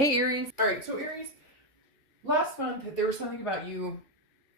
Hey Aries. All right, so Aries, last month there was something about you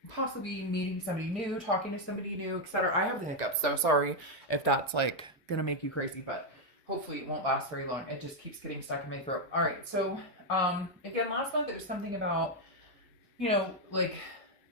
possibly meeting somebody new, talking to somebody new, etc. I have the hiccups, so sorry if that's like gonna make you crazy, but hopefully it won't last very long. It just keeps getting stuck in my throat. All right, so again, last month there was something about like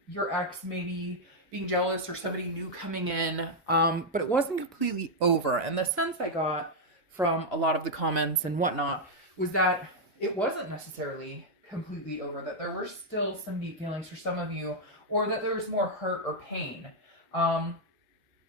your ex maybe being jealous or somebody new coming in, but it wasn't completely over. And the sense I got from a lot of the comments and whatnot was that it wasn't necessarily completely over, that there were still some deep feelings for some of you, or that there was more hurt or pain. Um,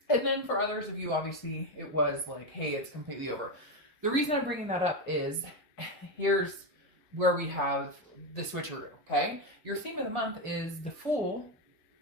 and then for others of you, obviously, it was like, hey, it's completely over. The reason I'm bringing that up is here's where we have the switcheroo, okay? Your theme of the month is the Fool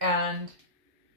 and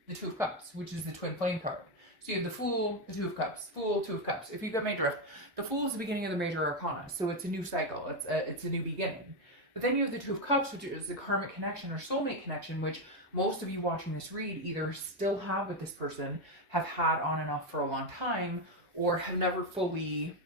the Two of Cups, which is the twin flame card. So you have the Fool, the Two of Cups, Fool, Two of Cups. If you get my drift, the Fool is the beginning of the major arcana, so it's a new cycle, it's a new beginning. But then you have the Two of Cups, which is the karmic connection or soulmate connection, which most of you watching this read either still have with this person, have had on and off for a long time, or have never fully,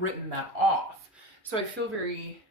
written that off. So I feel very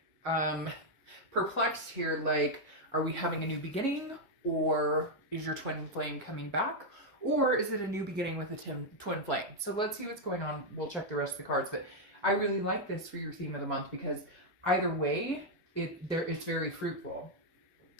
perplexed here, like, are we having a new beginning, or is your twin flame coming back? Or is it a new beginning with a twin flame? So let's see what's going on. We'll check the rest of the cards. But I really like this for your theme of the month because either way, it's very fruitful.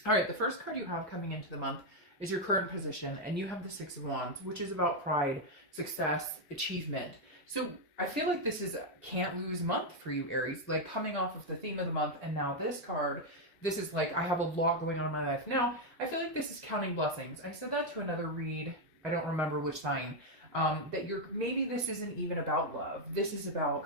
All right, the first card you have coming into the month is your current position, and you have the Six of Wands, which is about pride, success, achievement. So I feel like this is a can't lose month for you, Aries. Like coming off of the theme of the month and now this card, this is like, I have a lot going on in my life. Now, I feel like this is counting blessings. I said that to another read. I don't remember which sign. That maybe this isn't even about love. This is about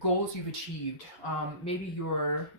goals you've achieved. Maybe you're,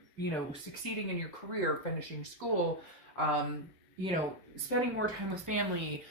succeeding in your career, finishing school, spending more time with family,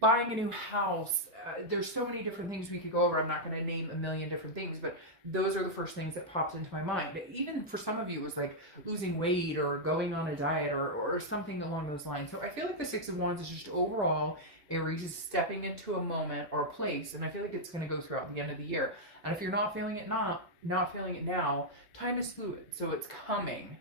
buying a new house. There's so many different things we could go over. I'm not going to name a million different things, but those are the first things that popped into my mind. But even for some of you, it was like losing weight or going on a diet or something along those lines. So I feel like the Six of Wands is just overall, Aries is stepping into a moment or a place, and I feel like it's going to go throughout the end of the year. And if you're not feeling it not feeling it now, time is fluid, so it's coming.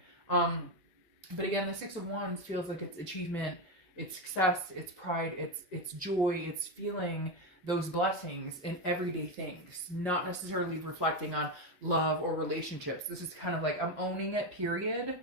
But again, the Six of Wands feels like it's achievement, it's success, it's pride, it's joy, it's feeling those blessings in everyday things, not necessarily reflecting on love or relationships. This is kind of like, I'm owning it, period.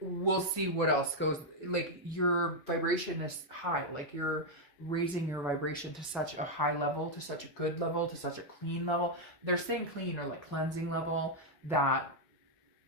We'll see what else goes. Like, your vibration is high, like you're raising your vibration to such a high level, to such a good level, to such a clean level. They're saying clean or like cleansing level, that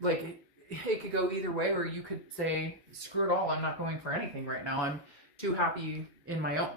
like it could go either way, or you could say, screw it all, I'm not going for anything right now. I'm too happy in my own.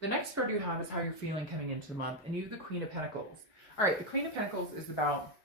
The next card you have is how you're feeling coming into the month, and you have the Queen of Pentacles. All right, the Queen of Pentacles is about,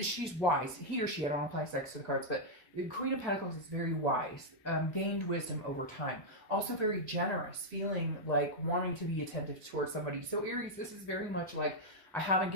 she's wise. He or she, I don't apply sex to the cards, but the Queen of Pentacles is very wise, gained wisdom over time. Also very generous, feeling like wanting to be attentive towards somebody. So Aries, this is very much like, I haven't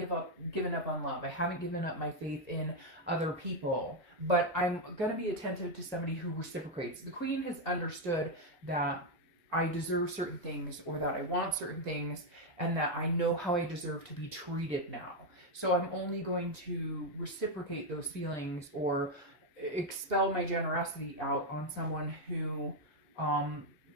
given up on love. I haven't given up my faith in other people, but I'm going to be attentive to somebody who reciprocates. The Queen has understood that I deserve certain things, or that I want certain things, and that I know how I deserve to be treated now. So I'm only going to reciprocate those feelings or expel my generosity out on someone who,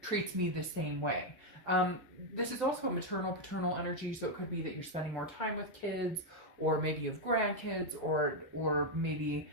treats me the same way. This is also a maternal, paternal energy, so it could be that you're spending more time with kids, or maybe you have grandkids, or maybe,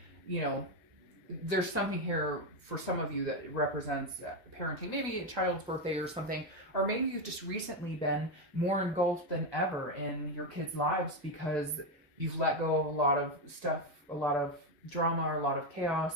there's something here for some of you that represents parenting, maybe a child's birthday or something, or maybe you've just recently been more engulfed than ever in your kids' lives because you've let go of a lot of stuff, a lot of drama, or a lot of chaos,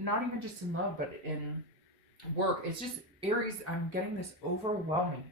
not even just in love, but in work. It's just, Aries, I'm getting this overwhelming.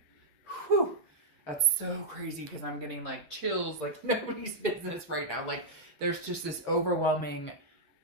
Whew. That's so crazy because I'm getting like chills like nobody's business right now. Like, there's just this overwhelming,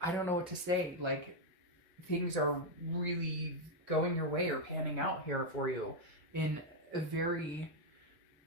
I don't know what to say. Like, things are really going your way or panning out here for you in a very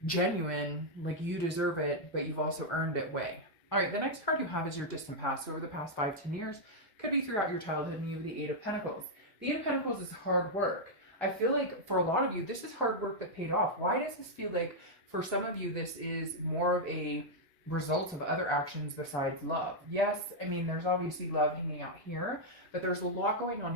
genuine, like, you deserve it, but you've also earned it way. All right, the next card you have is your distant past. So over the past 5-10 years, could be throughout your childhood, and you have the Eight of Pentacles. The Eight of Pentacles is hard work. I feel like for a lot of you, this is hard work that paid off. Why does this feel like for some of you, this is more of a results of other actions besides love. Yes, I mean, there's obviously love hanging out here, but there's a lot going on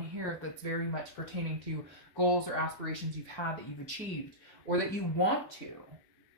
here that's very much pertaining to goals or aspirations you've had that you've achieved or that you want to.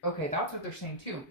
Okay, that's what they're saying too.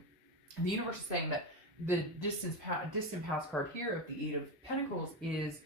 The universe is saying that the distant past card here of the Eight of Pentacles is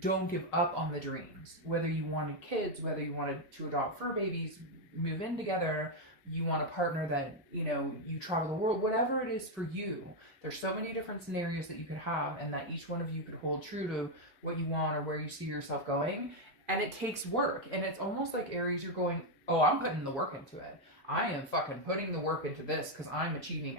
don't give up on the dreams. Whether you wanted kids, whether you wanted to adopt fur babies, move in together, you want a partner that, you know, you travel the world, whatever it is for you. There's so many different scenarios that you could have, and that each one of you could hold true to what you want or where you see yourself going. And it takes work. And it's almost like, Aries, you're going, oh, I'm putting the work into it. I am fucking putting the work into this because I'm achieving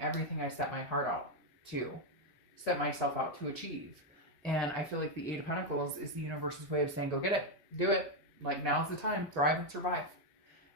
everything I set my heart out to, set myself out to achieve. And I feel like the Eight of Pentacles is the universe's way of saying, go get it, do it. Like, now's the time, thrive and survive.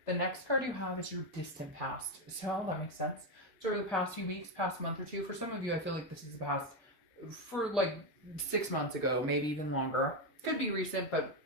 The next card you have is your distant past. So that makes sense. Sort of the past few weeks, past month or two. For some of you, I feel like this is the past for like 6 months ago, maybe even longer. Could be recent, but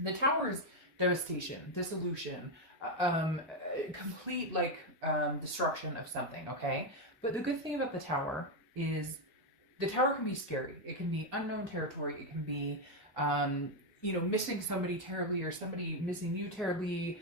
the Tower is devastation, dissolution, complete destruction of something, okay? But the good thing about the Tower is the Tower can be scary. It can be unknown territory. It can be, missing somebody terribly or somebody missing you terribly.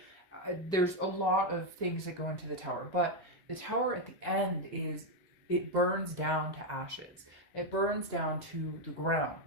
There's a lot of things that go into the Tower, but the Tower at the end is, it burns down to ashes. It burns down to the ground.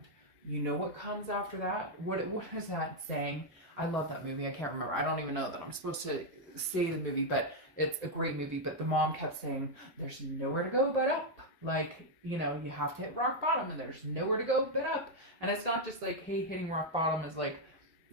You know what comes after that? What is that saying? I love that movie. I can't remember. I don't even know that I'm supposed to say the movie, but it's a great movie. But the mom kept saying, there's nowhere to go but up. Like, you have to hit rock bottom and there's nowhere to go but up. And it's not just like, hey, hitting rock bottom is like,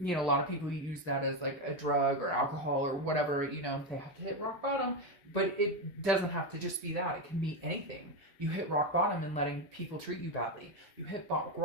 a lot of people use that as like a drug or alcohol or whatever, they have to hit rock bottom, but it doesn't have to just be that. It can be anything. You hit rock bottom in letting people treat you badly. You hit rock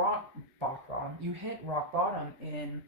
bottom in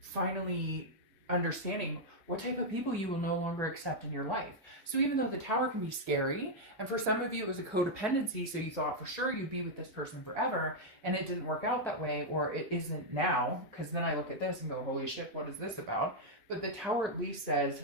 finally understanding what type of people you will no longer accept in your life. So even though the Tower can be scary, and for some of you it was a codependency, so you thought for sure you'd be with this person forever, and it didn't work out that way, or it isn't now, because then I look at this and go, holy shit, what is this about? But the Tower at least says,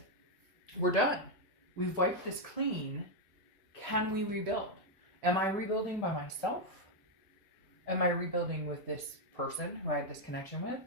we're done. We've wiped this clean. Can we rebuild? Am I rebuilding by myself? Am I rebuilding with this person who I had this connection with?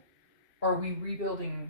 Or are we rebuilding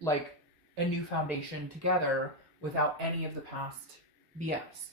like a new foundation together without any of the past BS?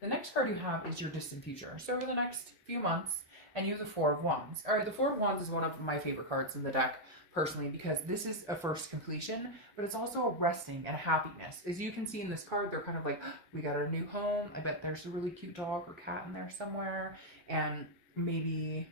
The next card you have is your distant future. So over the next few months, and you have the Four of Wands. All right, the Four of Wands is one of my favorite cards in the deck, personally, because this is a first completion, but it's also a resting and a happiness. As you can see in this card, they're kind of like, we got our new home. I bet there's a really cute dog or cat in there somewhere. And maybe,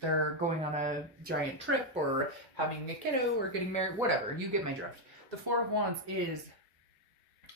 they're going on a giant trip or having a kiddo or getting married, whatever. You get my drift. The Four of Wands is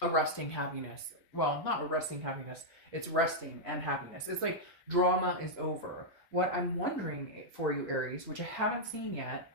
a resting happiness. Well, not a resting happiness. It's resting and happiness. It's like drama is over. What I'm wondering for you, Aries, which I haven't seen yet,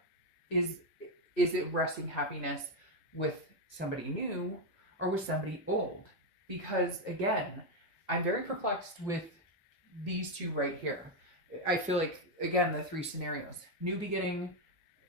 is it resting happiness with somebody new or with somebody old? Because again, I'm very perplexed with these two right here. I feel like, again, the three scenarios: new beginning,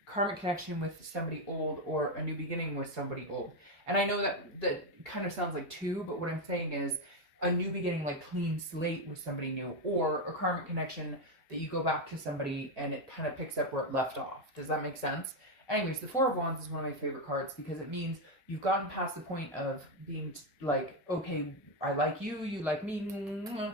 karmic connection with somebody old, or a new beginning with somebody old. And I know that kind of sounds like two, but what I'm saying is a new beginning, like clean slate with somebody new, or a karmic connection that you go back to somebody and it kind of picks up where it left off. Does that make sense? Anyways, the Four of Wands is one of my favorite cards because it means you've gotten past the point of being like, okay, I like you, you like me,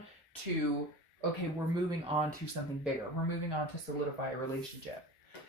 to, okay, we're moving on to something bigger. We're moving on to solidify a relationship.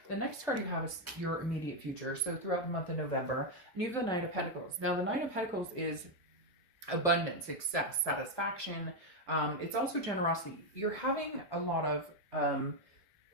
The next card you have is your immediate future. So throughout the month of November, and you have the Knight of Pentacles. Now, the Knight of Pentacles is abundance, success, satisfaction. It's also generosity. You're having a lot of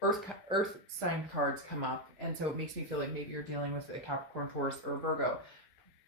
earth sign cards come up, and so it makes me feel like maybe you're dealing with a Capricorn, Taurus, or Virgo.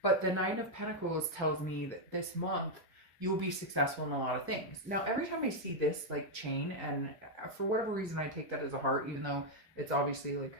But the Knight of Pentacles tells me that this month you will be successful in a lot of things. Now, every time I see this like chain, and for whatever reason I take that as a heart, even though it's obviously like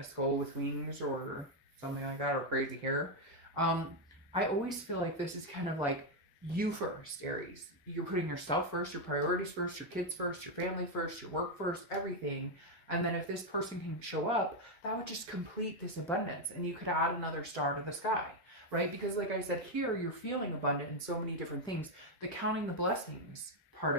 a skull with wings or something like that, or crazy hair, I always feel like this is kind of like you first, Aries. You're putting yourself first, your priorities first, your kids first, your family first, your work first, everything. And then if this person can show up, that would just complete this abundance, and you could add another star to the sky, right? Because like I said, here you're feeling abundant in so many different things. The counting the blessings part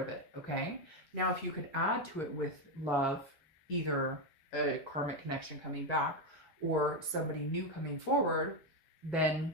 of it, okay? Now, if you could add to it with love, either a karmic connection coming back or somebody new coming forward, then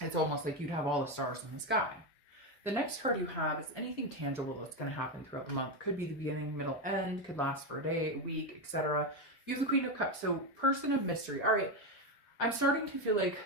it's almost like you'd have all the stars in the sky. The next card you have is anything tangible that's going to happen throughout the month. Could be the beginning, middle, end, could last for a day, a week, etc. You have the Queen of Cups, so person of mystery. All right, I'm starting to feel like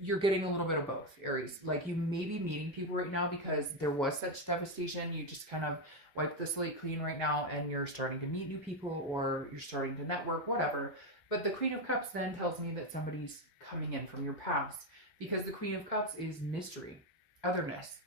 you're getting a little bit of both, Aries. Like you may be meeting people right now because there was such devastation. You just kind of wiped the slate clean right now and you're starting to meet new people or you're starting to network, whatever. But the Queen of Cups then tells me that somebody's coming in from your past because the Queen of Cups is mystery, otherness.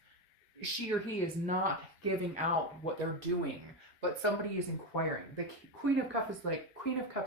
She or he is not giving out what they're doing, but somebody is inquiring. The Queen of Cups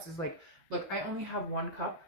is like, look, I only have one cup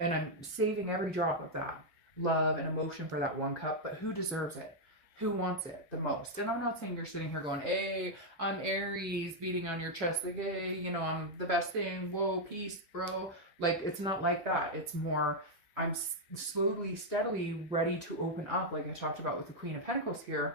and I'm saving every drop of that love and emotion for that one cup, but who deserves it? Who wants it the most? And I'm not saying you're sitting here going, hey, I'm Aries, beating on your chest, like, hey, you know, I'm the best thing, whoa, peace, bro. Like, it's not like that. It's more, I'm slowly, steadily ready to open up, like I talked about with the Queen of Pentacles here.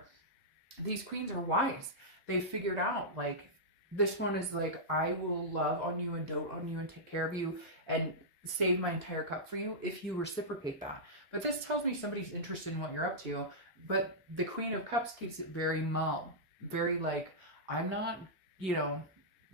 These queens are wise. They figured out, like, this one is like, I will love on you and dote on you and take care of you and save my entire cup for you if you reciprocate that. But this tells me somebody's interested in what you're up to. But the Queen of Cups keeps it very mum, very like, I'm not, you know,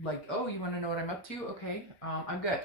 like, oh, you want to know what I'm up to? Okay, I'm good.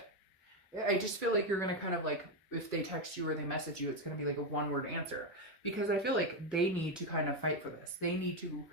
I just feel like you're going to kind of like, if they text you or they message you, it's going to be like a one-word answer. Because I feel like they need to kind of fight for this. They need to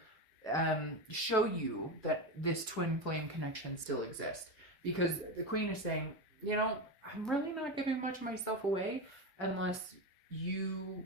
show you that this twin flame connection still exists. Because the Queen is saying, you know, I'm really not giving much of myself away unless you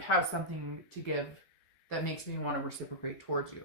have something to give that makes me want to reciprocate towards you.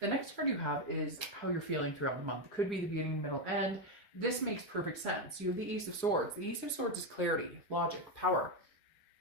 The next card you have is how you're feeling throughout the month. It could be the beginning, middle, end. This makes perfect sense. You have the Ace of Swords. The Ace of Swords is clarity, logic, power.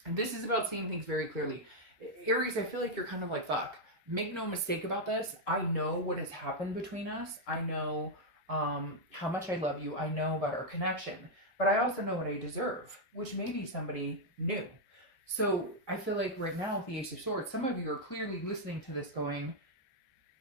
And this is about seeing things very clearly. Aries, I feel like you're kind of like, fuck. Make no mistake about this. I know what has happened between us. I know how much I love you. I know about our connection. But I also know what I deserve, which may be somebody new. So I feel like right now with the Ace of Swords, some of you are clearly listening to this going,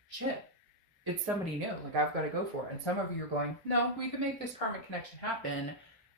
shit, it's somebody new. Like, I've got to go for it. And some of you are going, no, we can make this karmic connection happen,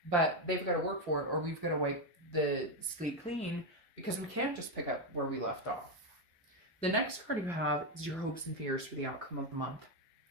but they've got to work for it, or we've got to wipe the slate clean because we can't just pick up where we left off. The next card you have is your hopes and fears for the outcome of the month.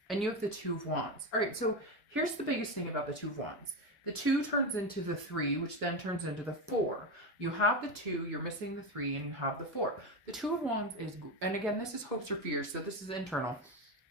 And you have the Two of Wands. All right, so here's the biggest thing about the Two of Wands. The 2 turns into the 3, which then turns into the 4. You have the 2, you're missing the 3, and you have the 4. The 2 of Wands is, and again, this is hopes or fears, so this is internal.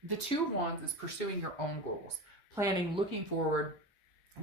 The 2 of Wands is pursuing your own goals, planning, looking forward.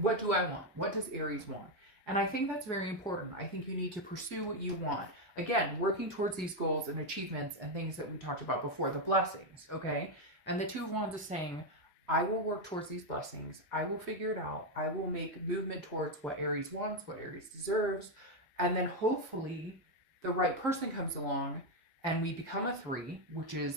What do I want? What does Aries want? And I think that's very important. I think you need to pursue what you want. Again, working towards these goals and achievements and things that we talked about before, the blessings, okay? And the 2 of Wands is saying, I will work towards these blessings. I will figure it out. I will make movement towards what Aries wants, what Aries deserves. And then hopefully the right person comes along and we become a 3, which is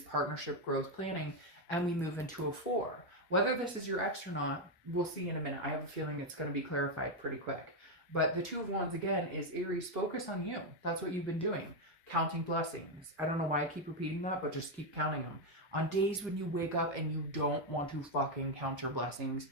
partnership, growth, planning, and we move into a 4. Whether this is your ex or not, we'll see in a minute. I have a feeling it's going to be clarified pretty quick. But the 2 of Wands, again, is Aries, focus on you. That's what you've been doing. Counting blessings. I don't know why I keep repeating that, but just keep counting them. On days when you wake up and you don't want to fucking count your blessings,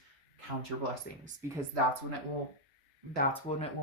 because that's when it will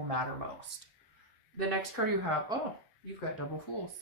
matter most. The next card you have, oh, you've got double fools.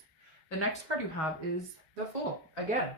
The next card you have is the Fool. Again,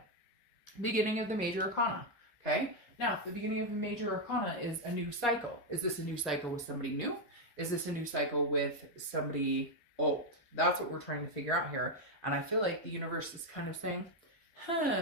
beginning of the major arcana. Okay? Now, the beginning of the major arcana is a new cycle. Is this a new cycle with somebody new? Is this a new cycle with somebody old? That's what we're trying to figure out here. And I feel like the universe is kind of saying,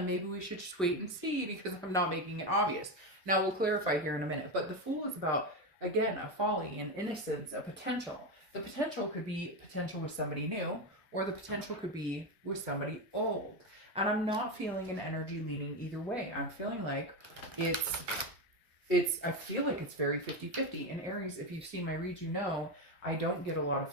maybe we should just wait and see because I'm not making it obvious. Now, we'll clarify here in a minute. But the Fool is about, again, a folly, an innocence, a potential. The potential could be potential with somebody new, or the potential could be with somebody old. And I'm not feeling an energy leaning either way. I'm feeling like I feel like it's very 50-50. And Aries, if you've seen my read, you know I don't get a lot of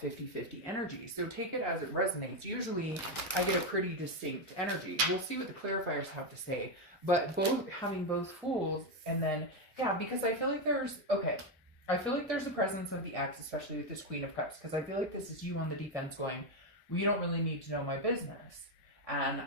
50-50 energy. So take it as it resonates. Usually I get a pretty distinct energy. We'll see what the clarifiers have to say. But having both Fools and then, yeah, because I feel like there's a presence of the ex, especially with this Queen of Cups, because I feel like this is you on the defense going, well, you don't really need to know my business. and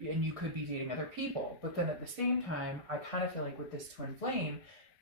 you could be dating other people. But then at the same time, I kind of feel like with this twin flame,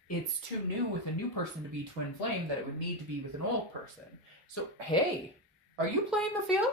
it's too new with a new person to be twin flame that it would need to be with an old person. So, hey, are you playing the field?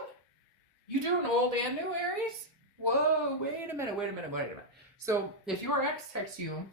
You doing old and new, Aries? Whoa, wait a minute. So if your ex texts you,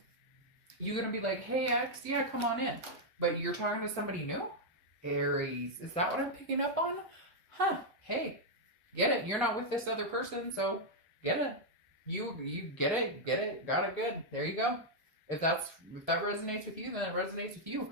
you're going to be like, hey, ex, yeah, come on in. But you're talking to somebody new? Aries, is that what I'm picking up on? Huh, hey, get it. You're not with this other person, so get it. You get it, got it good. There you go. If that resonates with you, then it resonates with you.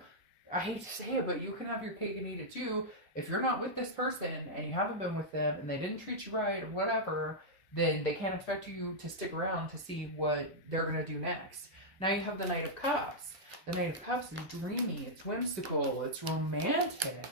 I hate to say it, but you can have your cake and eat it too. If you're not with this person and you haven't been with them and they didn't treat you right or whatever, then they can't expect you to stick around to see what they're going to do next. Now you have the Knight of Cups. The Knight of Cups is dreamy, it's whimsical, it's romantic.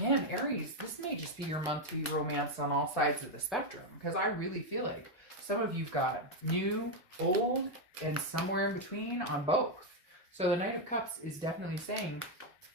Man, Aries, this may just be your month to be romance on all sides of the spectrum, because I really feel like some of you've got new, old, and somewhere in between on both. So the Knight of Cups is definitely saying,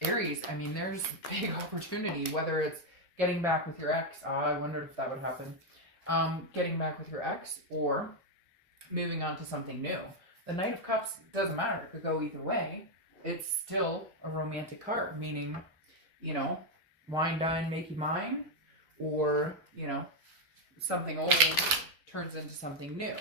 Aries, I mean, there's big opportunity, whether it's getting back with your ex. I wondered if that would happen. Getting back with your ex or moving on to something new. The Knight of Cups doesn't matter. It could go either way. It's still a romantic card, meaning, you know, wine, dine, make you mine, or, you know, something old turns into something new.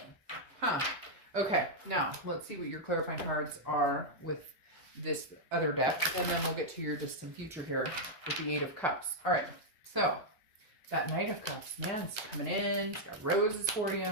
Huh. Okay, now let's see what your clarifying cards are with this other deck, and then we'll get to your distant future here with the Eight of Cups. All right, so that Knight of Cups, man, it's coming in. It's got roses for you.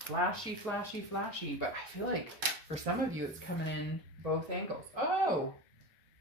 Flashy, flashy, flashy. But I feel like for some of you, it's coming in both angles. Oh,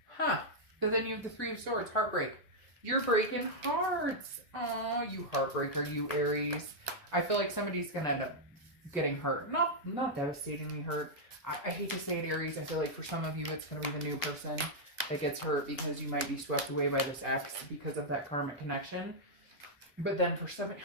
huh. But then you have the Three of Swords, heartbreak. You're breaking hearts. Oh, you heartbreaker, you Aries. I feel like somebody's going to end up getting hurt. Not devastatingly hurt. I hate to say it, Aries. I feel like for some of you, it's going to be the new person that gets hurt because you might be swept away by this ex because of that karmic connection. But then for somebody...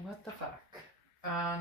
What the fuck? I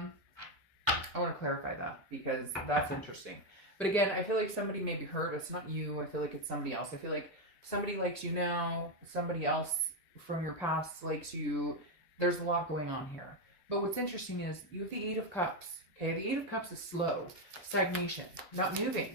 want to clarify that because that's interesting. But again, I feel like somebody may be hurt. It's not you. I feel like it's somebody else. I feel like somebody likes you now. Somebody else from your past likes you. There's a lot going on here. But what's interesting is you have the Eight of Cups. Okay, the Eight of Cups is slow. Stagnation. Not moving.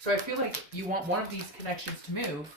So I feel like you want one of these connections to move.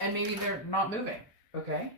And maybe they're not moving. Okay?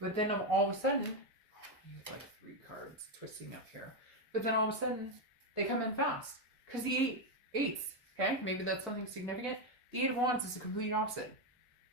But then all of a sudden... You have like 3 cards twisting up here. But then all of a sudden, they come in fast. Because the eights, okay? Maybe that's something significant. The Eight of Wands is the complete opposite.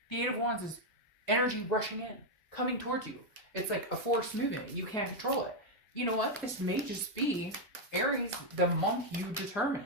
The Eight of Wands is energy rushing in, coming towards you. It's like a force moving. You can't control it. You know what? This may just be, Aries, the month you determine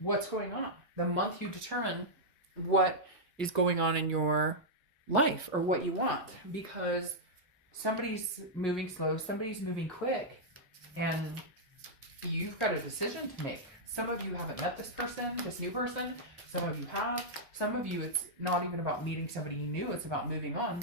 what's going on. The month you determine what is going on in your life or what you want. Because somebody's moving slow, somebody's moving quick, and you've got a decision to make. Some of you haven't met this person, this new person. Some of you have. Some of you, it's not even about meeting somebody new. It's about moving on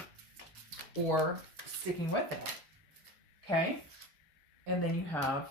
or sticking with it. Okay? And then you have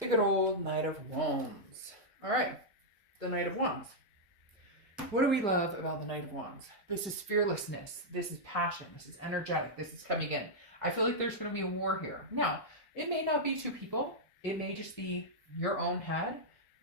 the good old Knight of Wands. All right. The Knight of Wands. What do we love about the Knight of Wands? This is fearlessness. This is passion. This is energetic. This is coming in. I feel like there's going to be a war here. Now, it may not be 2 people. It may just be your own head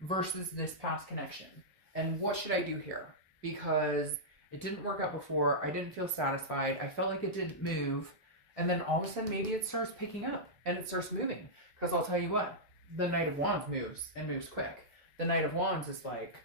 versus this past connection. And what should I do here? Because it didn't work out before. I didn't feel satisfied. I felt like it didn't move. And then all of a sudden, maybe it starts picking up and it starts moving. Because I'll tell you what, the Knight of Wands moves and moves quick. The Knight of Wands is like,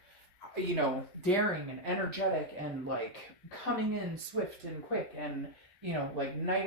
you know, daring and energetic and like coming in swift and quick and, you know, like knight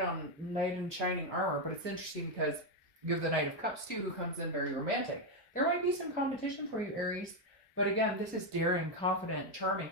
in shining armor. But it's interesting because you have the Knight of Cups too, who comes in very romantic. There might be some competition for you, Aries. But again, this is daring, confident, charming.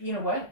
You know what?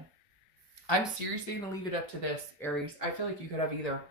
I'm seriously going to leave it up to this, Aries. I feel like you could have either.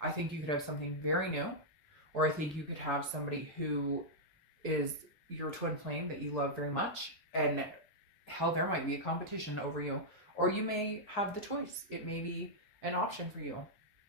I think you could have something very new, or I think you could have somebody who is your twin flame that you love very much, and hell, there might be a competition over you. Or you may have the choice. It may be an option for you.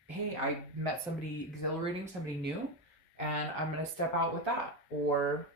Hey, I met somebody exhilarating, somebody new, and I'm going to step out with that. Or,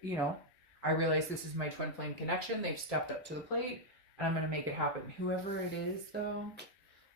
you know, I realize this is my twin flame connection. They've stepped up to the plate, and I'm going to make it happen. Whoever it is, though,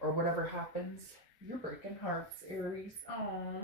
or whatever happens, you're breaking hearts, Aries. Oh,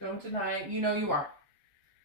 don't deny it. You know you are.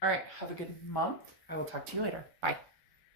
All right, have a good month. I will talk to you later. Bye.